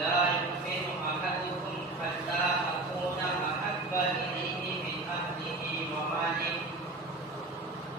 لا يؤمن أحدكم حتى أكون أحب إليه من أهله وماله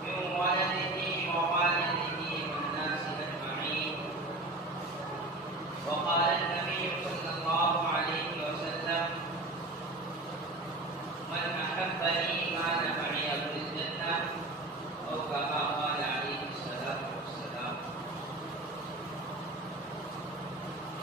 من ولده ووالده والناس أجمعين. وقال النبي صلى الله عليه وسلم: من أحبني كان معي في الجنة، أو كما قال عليه الصلاة والسلام.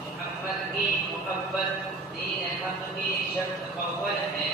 محمد کی محبت دین حق کی شرط اول ہے.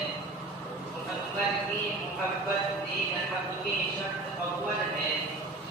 محمد کی محبت دین حق کی شرط اول ہے.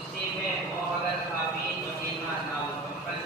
اسی میں وہ اگر کافی تو ایمان نام محمد.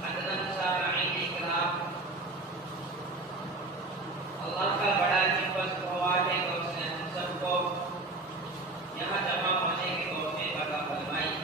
محترم سامعین کرام، اللہ کا بڑا نعمت ہوا ہے کہ اس نے ہم سب کو یہاں جمع ہونے کی توفیق عطا فرمائی.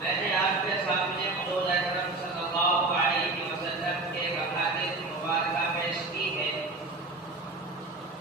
میں نے آپ کے سامنے حضور اکرم صلی اللہ علیہ وسلم کے احادیث مبارکہ پیش کی ہے.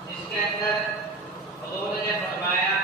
اس کے اندر حضور نے فرمایا: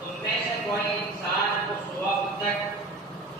تم میں سے کوئی انسان اس وقت تک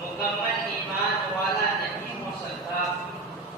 مکمل ایمان والا نہیں ہو سکتا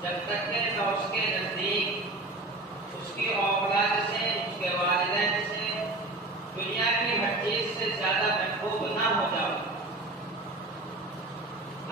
جب تک کہ نہ اس کے نزدیک اس کی اولاد سے، اس کے والدین سے، دنیا کی ہر چیز سے زیادہ محبوب نہ ہو جاؤ.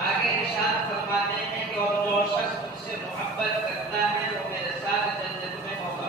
آگے ارشاد فرماتے ہیں کہ اور جو شخص مجھ سے محبت کرتا ہے وہ میرے ساتھ جنت میں ہوگا.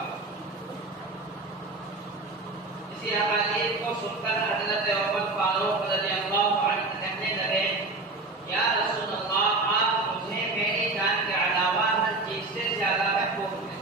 اسی احادیث کو سن کر حضرت عمر فاروق رضی اللہ عنہ کہنے لگے: یا رسول اللہ، آپ مجھے میری جان کے علاوہ ہر چیز سے زیادہ محبوب ہیں.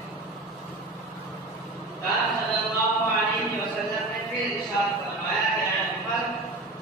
آپ صلی اللہ علیہ وسلم نے پھر ارشاد فرمایا کہ اے عمر،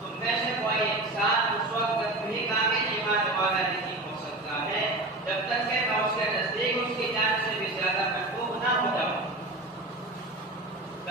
تم میں سے کوئی انسان اس وقت تک بھی کامل ایمان والا نہیں ہو سکتا ہے جب تک کہ میں اس کے نزدیک اس کی جان سے بھی زیادہ محبوب نہ ہو جاؤں.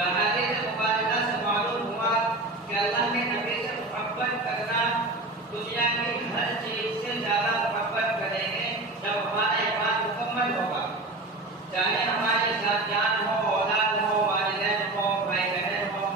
احادیث مبارکہ سے معلوم ہوا کہ اللہ کے نبی سے محبت کرنا دنیا کی ہر چیز سے زیادہ محبت کریں گے جب ہمارا ایمان مکمل ہوگا. چاہے ہمارے ساتھ جان ہو، اولاد ہو، والدین ہو، بھائی بہن ہو،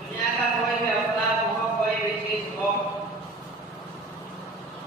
دنیا کا کوئی بھی اولاد ہو، کوئی بھی چیز ہو،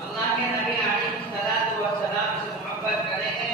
اللہ کے نبی علیہ الصلوۃ والسلام سے محبت کریں گے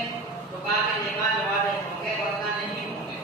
تو کامل ایمان والے ہوں گے، ورنہ نہیں ہوں گے.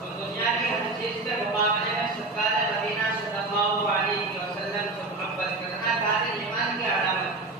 اور دنیا کی ہر چیز کے مقابلے میں سرکار مدینہ صلی اللہ علیہ وسلم سے محبت کرنا کامل ایمان کی علامت ہے.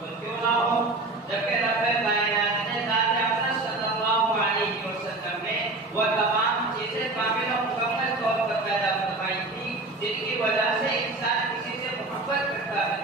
اور کیوں نہ ہو جبکہ رب کائنات نے ذات اقدس صلی اللہ علیہ وسلم میں وہ تمام چیزیں کامل و مکمل طور پر پیدا فرمائی تھی جن کی وجہ سے انسان کسی سے محبت کرتا ہے.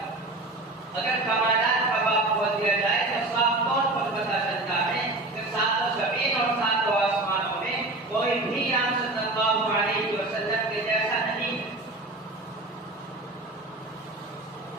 اگر کمالات کا باب کھول دیا جائے تو صاف طور پر پتہ چلتا ہے کہ ساتوں زمین اور ساتوں آسمانوں میں کوئی بھی آپ صلی اللہ علیہ وسلم کے جیسا نہیں.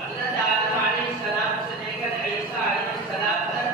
حضرت آدم علیہ السلام سے لے کر عیسیٰ علیہ السلام تک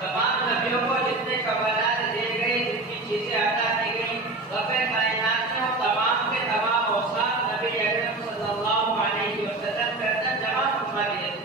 تمام نبیوں کو جتنے کمالات دیے گئے، جتنی چیزیں عطا کی گئی، رب کائنات نے وہ تمام کے تمام اوصاف نبی اکرم صلی اللہ علیہ وسلم کے اندر جمع فرما دیے تھے.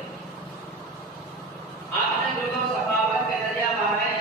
آپ نے جود و سخاوت کے دریا بہائے،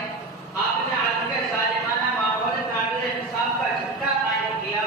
آپ نے عدل کے ظالمانہ ماحول میں عدل انصاف کا جھنڈا قائم کیا.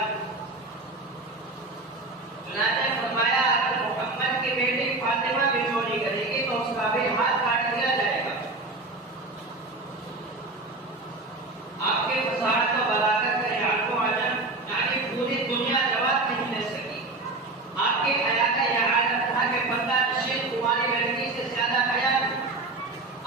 چنانچہ فرمایا اگر محمد کی بیٹی فاطمہ بھی چوری کرے گی تو اس کا بھی ہاتھ کاٹ دیا جائے گا. آپ کے فصاحت و بلاغت کا عرب و عجم یعنی پوری دنیا جواب نہیں دے سکی. آپ کی حیا کا یہ حالت تھا کہ بندہ نشین کماری لڑکی سے زیادہ حیا تھی.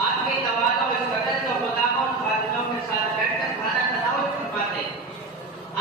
آپ کی تواضع اس قدر تو غلاموں خادموں کے ساتھ بیٹھ کر کھانا تناول فرماتے.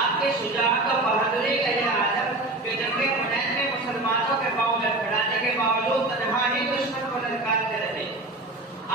آپ کی شجاعت و بہادری کا یہ عالم کہ جنگ حنین میں مسلمانوں کے پاؤں لڑکھڑانے کے باوجود تنہا ہی دشمن کو للکارتے رہے.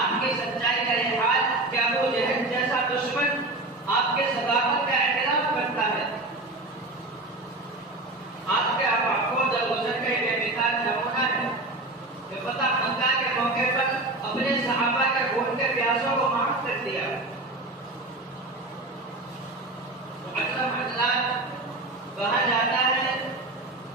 آپ کی سچائی کا یہ حال کہ ابو جہل جیسا دشمن آپ کے صداقت کا اعتراف کرتا ہے. آپ کے افعال درگزر کا یہ مثال نمونہ ہے کہ فتح مکہ کے موقع پر اپنے صحابہ کے خون کے پیاسوں کو معاف کر دیا. محترم حضرات، کہا جاتا ہے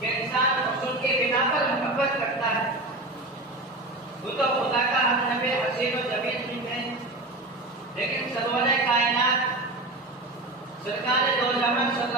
کہ انسان رسول کی بنا پر محبت کرتا ہے. وہ تو خدا کا ہم نبی حسین و جمیل بھی ہے، لیکن سرور کائنات سرکار دو جہاں صلی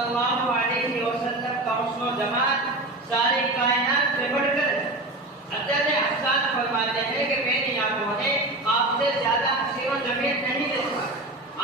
آنکھوں نے آپ سے زیادہ حسین و جمیل نہیں دیکھا،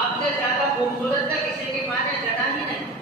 آپ سے زیادہ خوبصورت کا کسی کی ماں نے جنا ہی نہیں۔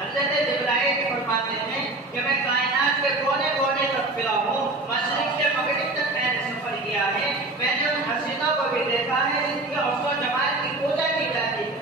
حضرت جبرائیل فرماتے ہیں کہ میں کائنات کے کونے کونے تک پھرا ہوں، مشرق سے مغرب تک میں نے سفر کیا ہے، میں نے ان حسینوں کو بھی دیکھا ہے جن کے حسن و جمال کی پوجا کی جاتی ہے،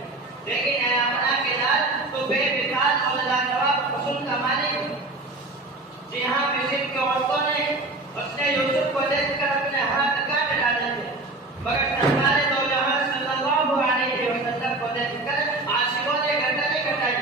لیکن اے آمنہ کے لال تو بے مثال اور لاجواب حسن کا مالک ہے۔ جی ہاں، مصر کی عورتوں نے اس نے یوسف کو دیکھ کر اپنے ہاتھ کاٹ ڈالے تھے، مگر سرکار دو جہاں صلی اللہ علیہ وسلم کو دیکھ کر عاشقوں نے گردنیں کٹائی۔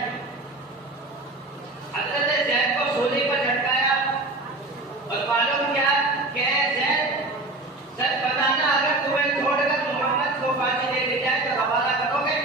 حضرت زید کو سولی پر لٹکایا اور معلوم کیا کہ زید سچ بتانا، اگر تمہیں چھوڑ کر محمد کو پھانسی دے دی جائے تو حوالہ کرو گے؟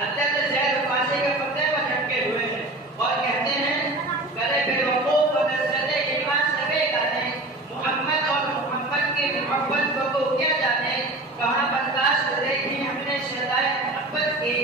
حضرت زید پھانسی کے پتے پر لٹکے ہوئے ہیں اور کہتے ہیں کرے بے وقوف و نصرت ایمان سبے گانے، محمد اور محمد کی محبت کو تو کیا جانے، کہاں برداشت دیکھی ہم نے شہدائے محبت کی،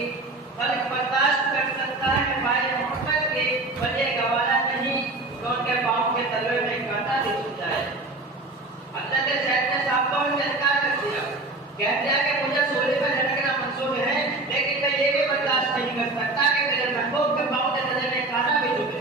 خلق برداشت کر سکتا ہے بھائی محمد کی، پر یہ گوارا نہیں کہ ان کے پاؤں کے تلوے میں کانٹا بھی چھپ جائے۔ حضرت زید نے صاحب کو انکار کر دیا، کہہ دیا کہ مجھے سولی پر لٹکنا منظور ہے، لیکن میں یہ بھی برداشت نہیں کر سکتا کہ میرے محبوب کے پاؤں کے تلوے میں کانٹا بھی چھپے۔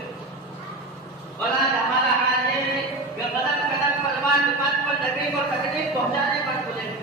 اور آج ہمارا حال یہ ہے کہ قدم قدم پر بات پر نبی کو تکلیف پہنچانے پر تلے ہیں۔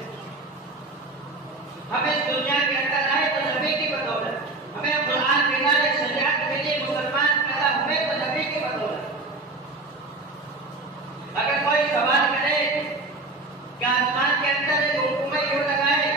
ہم اس دنیا کے اندر آئے تو نبی کی بدولت، ہمیں قرآن ملا، شریعت ملی، مسلمان پیدا ہوئے تو نبی کی بدولت۔ اگر کوئی سوال کرے کہ آسمان کے اندر ایک حکومت کیوں لگائے،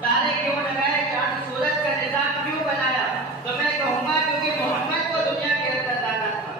تارے کیوں لگائے، چاند سورج کا نظام کیوں بنایا، تو میں کہوں گا کیونکہ محمد کو دنیا کے اندر لانا تھا۔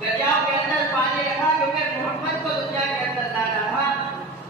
دریاؤں کے اندر پانی رکھا کیونکہ محمد کو دنیا کے اندر لانا تھا۔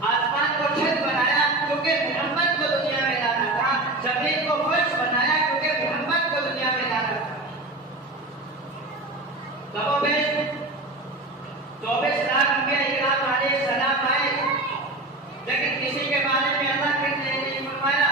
آسمان کو چھت بنایا کیونکہ محمد کو دنیا میں لانا تھا۔ زمین کو فرش بنایا کیونکہ محمد کو دنیا میں لانا تھا۔ کم و بیش 24 لاکھ انبیاء اکرام علیہ السلام آئے، لیکن کسی کے بارے میں اللہ نے نہیں فرمایا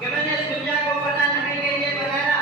کہ میں نے اس دنیا کو بنا نبی کے لیے بنایا،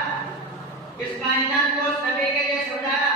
اس کائنات کو اس نبی کے لیے سجایا۔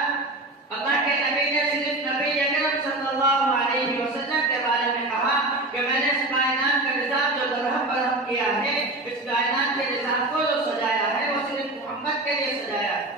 اللہ کے نبی نے صرف نبی اکرم صلی اللہ علیہ وسلم کے بارے میں کہا کہ میں نے اس کائنات کا نظام جو درہم برہم کیا ہے، اس کائنات کے نظام کو جو سجایا ہے وہ صرف محمد کے لیے سجایا ہے۔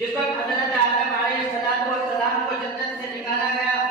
جس وقت حضرت آدم علیہ السلام کو جنت سے نکالا گیا،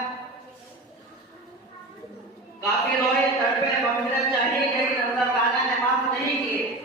کافی روئے، تڑپے، مغفرت چاہیے، لیکن اللہ تعالیٰ نے معاف نہیں کیے۔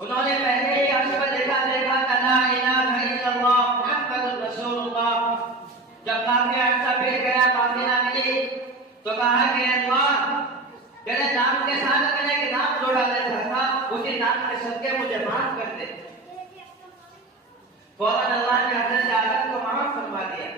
انہوں نے پہلے ہی عرش پر دیکھا کہ لا الہ الا اللہ محمد رسول اللہ۔ جب کافی عرصہ بیت گیا، معافی نہ ملی تو کہا کہ اللہ تیرے نام کے ساتھ میں نے ایک نام جوڑا دیتا تھا، اسی نام کے صدقے مجھے معاف کر دے۔ فوراً اللہ نے حضرت آدم کو معاف فرما دیا۔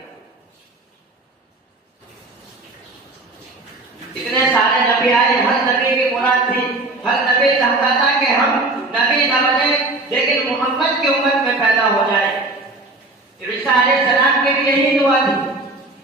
اتنے سارے نبی آئے، ہر نبی کی مراد تھی، ہر نبی چاہتا تھا کہ ہم نبی نہ بنے لیکن محمد کی امت میں پیدا ہو جائے۔ عیسیٰ علیہ السلام کی بھی یہی دعا تھی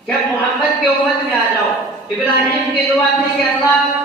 کہ محمد کی امت میں آ جاؤ۔ ابراہیم کی دعا تھی کہ اللہ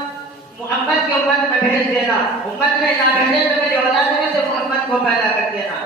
محمد کی امت میں بھیج دینا، امت میں نہ بھیجے تو میری اولاد میں سے محمد کو پیدا کر دینا۔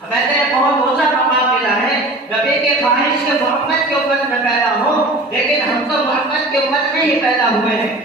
ہمیں تو بہت اونچا مقام ملا ہے، نبی کے خواہش کے محمد کی امت میں پیدا ہو، لیکن ہم تو محمد کی امت میں ہی پیدا ہوئے ہیں۔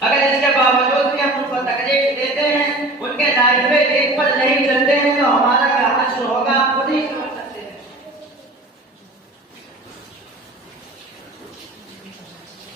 اگر اس کے باوجود بھی ہم ان کو تکلیف دیتے ہیں، ان کے دائرے ایک پر نہیں چلتے ہیں تو ہمارا کیا حشر ہوگا آپ خود ہی سمجھ سکتے ہیں۔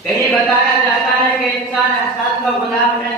کہیں بتایا جاتا ہے کہ انسان احساس کا غلام ہے،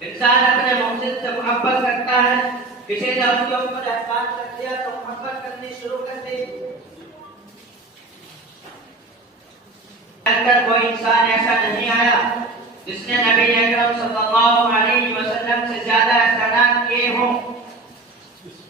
انسان اپنے محسن سے محبت کرتا ہے، کسی نے اس کے اوپر احسان کر دیا تو محبت کرنی شروع کر دی۔ اگر کوئی انسان ایسا نہیں آیا جس نے نبی اکرم صلی اللہ علیہ وسلم سے زیادہ احسانات کیے ہوں۔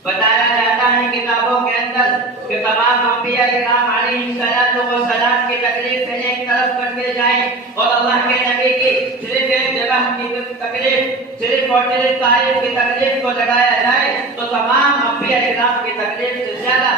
بتایا جاتا ہے کتابوں کے اندر کہ تمام انبیاء کرام علیہ السلام کی تکلیف ایک طرف کر دی جائے اور اللہ کے نبی کی صرف ایک جگہ کی تکلیف، صرف اور صرف طائف کی تکلیف کو لگایا جائے تو تمام انبیاء کرام کی تکلیف سے زیادہ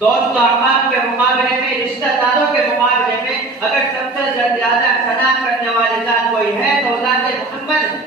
دوست و احباب کے مقابلے میں، رشتہ داروں کے مقابلے میں اگر سب سے زیادہ خدمت کرنے والی ذات کوئی ہے تو ذات محمد۔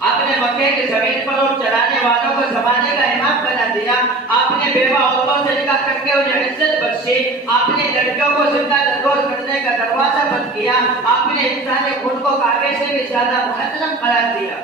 آپ نے مکے کی زمین پر اور چلانے والوں کو زمانے کا امام بنا دیا۔ دیا، آپ نے بیوہ عورتوں سے نکاح کر کے انہیں عزت بخشی، آپ نے لڑکیوں کو زندہ درگور کرنے کا دروازہ بند کیا، آپ نے انسانی خون کو کعبے سے بھی زیادہ محترم قرار دیا۔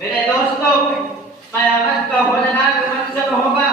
میرے دوستوں، قیامت کا ہولناک منظر ہوگا،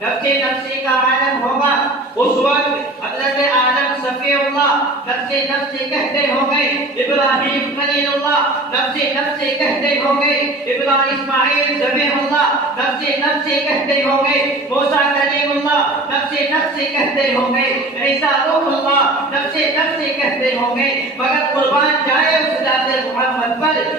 نفسی نفسی کا عالم ہوگا۔ اس وقت حضرت آدم صفی اللہ نفسی نفسی کہتے ہوں گے، ابراہیم خلیل اللہ نفسی نفسی کہتے ہوں گے، ابراہیم اسماعیل ذبیح اللہ نفسی نفسی کہتے ہوں گے، موسیٰ کلیم اللہ نفسی نفسی کہتے ہوں گے، عیسیٰ روح اللہ نفسی نفسی کہتے ہوں گے، مگر قربان جائے اس ذات محمد پر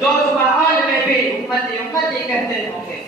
جو اس ماحول میں بھی امتی امتی کہتے ہوں گے۔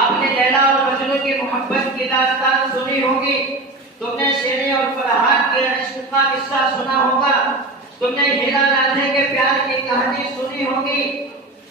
آپ نے لیلا اور مجنون کی محبت کی داستان سنی ہوگی، تم نے شیریں اور فرحات کے عشق کا قصہ سنا ہوگا، تم نے ہیرا رانجھے کے پیار کی کہانی سنی ہوگی۔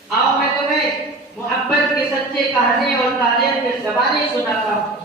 آؤ میں تمہیں محبت کی سچی کہانی اور تاریخ کی زبانی سناتا ہوں۔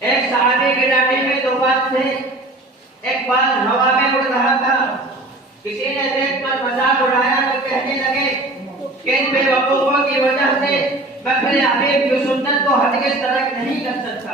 ایک صحابی کے ڈاڑی میں دو بال تھے، ایک بال ہوا میں اڑ رہا تھا، کسی نے دیکھ کر مذاق اڑایا تو کہنے لگے کہ ان بے وقوفوں کی وجہ سے میں اپنے حبیب کی سنت کو ہرگز ترک نہیں کر سکتا۔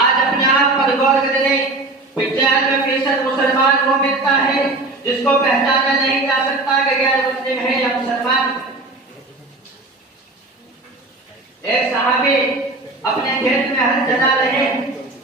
آج اپنے آپ پر غور کریں، 95% مسلمان وہ ملتا ہے جس کو پہچانا نہیں جا سکتا کہ غیر مسلم ہے یا مسلمان۔ ایک صحابی اپنے کھیت میں ہل چلا رہے،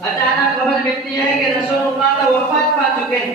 اچانک خبر ملتی ہے کہ رسول اللہ تو وفات پا چکے ہیں۔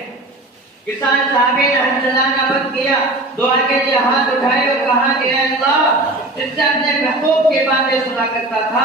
کسان صحابی نے ہل چلانا بند کیا، دعا کے لیے ہاتھ اٹھائے اور کہا کہ اے اللہ، جس سے اپنے محبوب کی باتیں سنا کرتا تھا،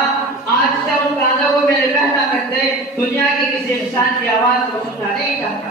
آج سے ان کانوں کو میرے کہنا کرتے دنیا کے کسی انسان کی آواز کو سننا نہیں چاہتا۔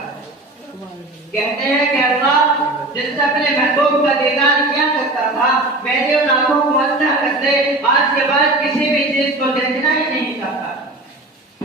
کہتے ہیں کہ اللہ جس سے اپنے محبوب کا دیدار کیا کرتا تھا، میری ان آنکھوں کو اندھا کر دے، آج کے بعد کسی بھی چیز کو دیکھنا ہی نہیں چاہتا۔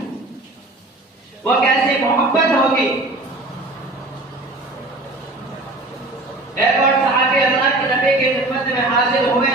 وہ کیسی محبت ہوگی۔ ایک اور صحابی اللہ کے نبی کی خدمت میں حاضر ہوئے،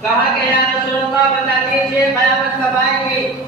کہا کہ یا رسول اللہ بتا دیجئے قیامت کب آئے گی؟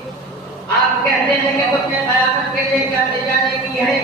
آپ کہتے ہیں کہ تم نے قیامت کے لیے کیا تیاری کی ہے؟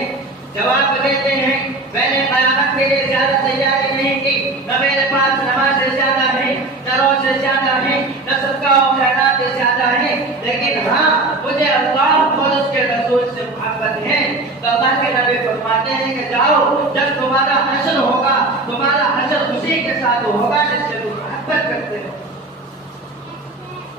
جواب دیتے ہیں میں نے قیامت کے لیے زیادہ تیاری نہیں کی، نہ میرے پاس نماز سے زیادہ ہے، نہ روزے سے زیادہ ہے، نہ صدقہ و خیرات سے زیادہ ہے، لیکن ہاں مجھے اللہ اور اس کے رسول سے محبت ہے۔ تو اللہ کے نبی فرماتے ہیں کہ جاؤ، جب تمہارا حشر ہوگا، تمہارا حشر خوشی کے ساتھ ہوگا جس سے تم محبت کرتے ہو۔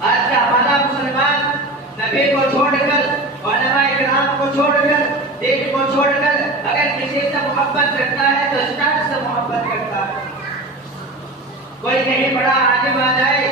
آج کا ہمارا مسلمان نبی کو چھوڑ کر، علماء کرام کو چھوڑ کر، دین کو چھوڑ کر اگر کسی سے محبت کرتا ہے تو اسٹار سے محبت کرتا ہے۔ کوئی کہیں بڑا عالم آ جائے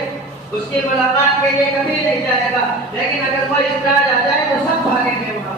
اس کی ملاقات کے لیے کبھی نہیں جائے گا، لیکن اگر کوئی اسٹار آ جائے تو سب بھاگیں گے وہاں۔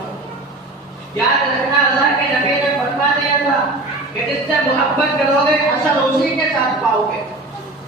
یاد رکھنا اللہ کے نبی نے فرما دیا تھا کہ جس سے محبت کرو گے اثر اسی کے ساتھ پاؤ گے۔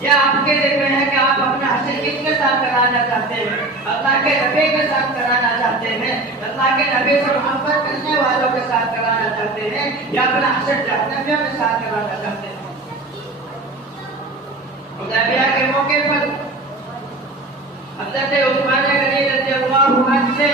یہ آپ کے ذمہ ہے کہ آپ اپنا حشر کس کے ساتھ کرانا چاہتے ہیں؟ اللہ کے نبی کے ساتھ کرانا چاہتے ہیں، اللہ کے نبی سے محبت کرنے والوں کے ساتھ کرانا چاہتے ہیں، یا اپنا حشر جہنمیوں کے ساتھ کرانا چاہتے ہیں؟ حدیبیہ کے موقع پر حضرت عثمان غنی رضی اللہ عنہ سے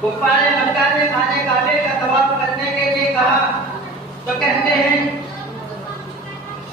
کفار مکہ نے خانہ کعبہ کا طواف کرنے کے لیے کہا تو کہتے ہیں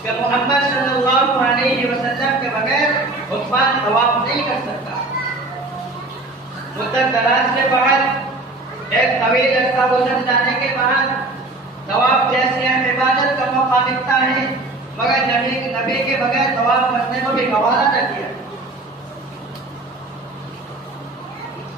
کہ محمد صلی اللہ علیہ وسلم کے بغیر عثمان طواف نہیں کر سکتا۔ مدت دراز کے بعد ایک طویل عرصہ گزر جانے کے بعد طواف جیسے عبادت کا موقع ملتا ہے، مگر نبی کے بغیر طواف کرنے کو بھی گوارا نہ کیا۔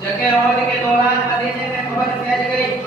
جنگ احد کے دوران مدینے میں خبر پھیل گئی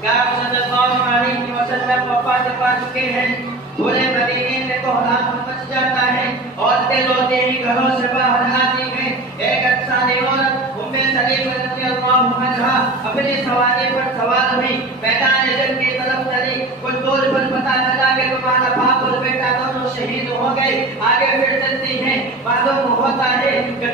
کہ آپ صلی اللہ علیہ وسلم وفات پا چکے ہیں۔ پورے مدینے میں تو ہلال مچ جاتا ہے، عورتیں روتے ہی گھروں سے باہر آتی ہیں۔ ایک انصاری عورت ام سلیم رضی اللہ عنہا اپنی سواری پر سوار ہوئی، میدان جنگ کی طرف چلی۔ کچھ دور پر پتہ چلا کہ تمہارا باپ اور بیٹا دونوں شہید ہو گئے۔ آگے پھر چلتی ہیں، معلوم ہوتا ہے کہ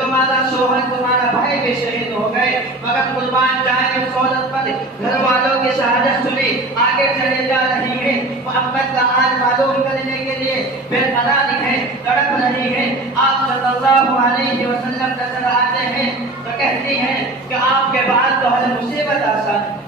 تمہارا شوہر تمہارا بھائی بھی شہید ہو گئے، مگر قربان جائے اس عورت پر گھر والوں کی شہادت سنی، آگے چلے جا رہی ہیں۔ محمد کا حال معلوم کرنے کے لیے بے قرار ہیں، تڑپ رہی ہیں۔ آپ صلی اللہ علیہ وسلم نظر آتے ہیں تو کہتی ہیں کہ آپ کے بعد تو ہر مصیبت آسان ہے۔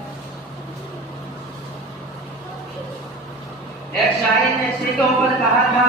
ایک مجاہد نے سیکھوں پر کہا تھا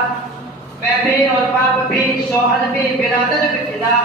میں بھی اور باپ بھی شوہر بھی برادر بھی فدا،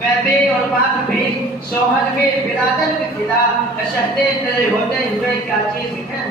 میں بھی اور باپ بھی شوہر بھی برادر بھی فدا، شہدے تیرے ہوتے ہوئے کیا چیز ہے۔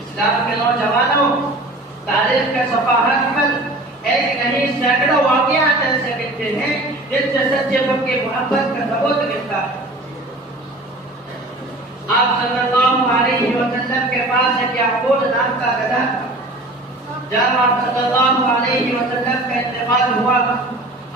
اسلام کے نوجوانوں، تاریخ کے صفحات پر ایک نہیں سینکڑوں واقعات ایسے ملتے ہیں جن سے سچے پکی محبت کا ثبوت ملتا ہے۔ آپ صلی اللہ علیہ وسلم کے پاس ایک یعقوب نام کا گدھا تھا۔ جب آپ صلی اللہ علیہ وسلم کا انتقال ہوا،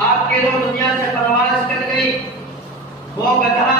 آپ کی روح دنیا سے پرواز کر گئی۔ وہ گدھا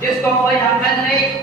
جس کو کوئی عقل نہیں،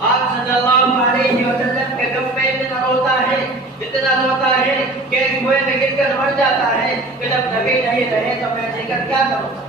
آپ صلی اللہ علیہ وسلم کے غم میں اتنا روتا ہے کہ ایک کنویں میں گر کر مر جاتا ہے کہ جب نبی نہیں رہے تو میں جی کر کیا کروں گا۔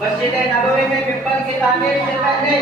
مسجد نبوی میں ممبر کی تعمیر سے پہلے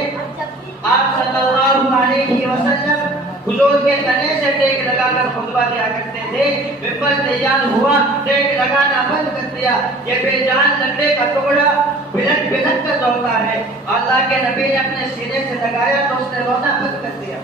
آپ صلی اللہ علیہ وسلم حضور کے تنے سے ٹیک لگا کر خطبہ دیا کرتے تھے۔ ممبر تیار ہوا، ٹیک لگانا بند کر دیا۔ یہ بے جان لکڑے کا ٹکڑا بلٹ بلٹ کر دوڑتا ہے۔ اللہ کے نبی نے اپنے سینے سے لگایا تو اس نے رونا بند کر دیا۔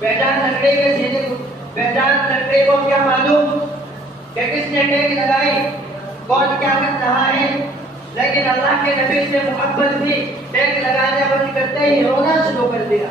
بے جان لکڑے کے سینے کو، بے جان لکڑے کو کیا معلوم کہ کس نے ٹیک لگائی، کون کیا کر رہا ہے، لیکن اللہ کے نبی سے محبت بھی ٹیک لگانے بند کرتے ہی رونا شروع کر دیا۔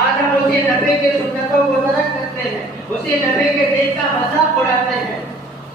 آج ہم اسی نبی کی سنتوں کو ترک کرتے ہیں، اسی نبی کے دین کا مذاق اڑاتے ہیں،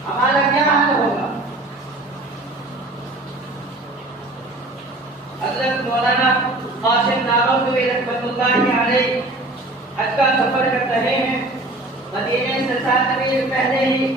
ہمارا کیا حال ہوگا؟ حضرت مولانا قاسم نانوتوی رحمۃ اللہ علیہ حج کا سفر کر رہے ہیں۔ مدینے سے 7 میل پہلے ہی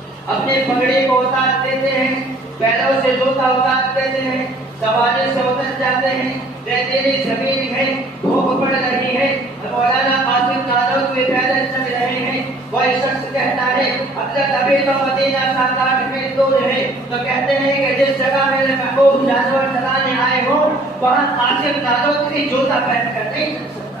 اپنی پگڑی کو اتار دیتے ہیں، پیروں سے جوتا اتار دیتے ہیں، سواری سے اتر جاتے ہیں۔ ریتیلی زمین ہے، دھوپ پڑ رہی ہے، مولانا قاسم نانوتوی پیدل چل رہے ہیں۔ کوئی شخص کہتا ہے حضرت ابھی تو مدینہ 7-8 میل دور ہے، تو کہتے ہیں کہ جس جگہ میرے محبوب جانور چلانے آئے ہو وہاں قاسم نانوتوی جوتا پہن کر نہیں چل سکتا۔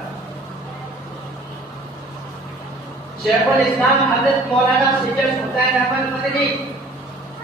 شیخ الاسلام حضرت مولانا سید حسین احمد مدنی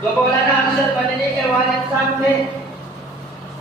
جو مولانا ارشد مدنی کے والد صاحب تھے،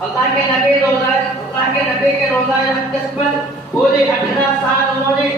اللہ کے نبی کے روزہ اقدس پر پورے 18 سال انہوں نے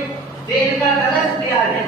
دین کا درس دیا ہے۔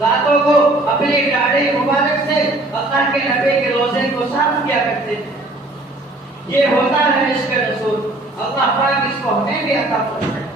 راتوں کو اپنی داڑھی مبارک سے اللہ کے نبی کے روزے کو صاف کیا کرتے تھے۔ یہ ہوتا ہے عشق رسول۔ اللہ پاک اس کو ہمیں بھی عطا فرمائے۔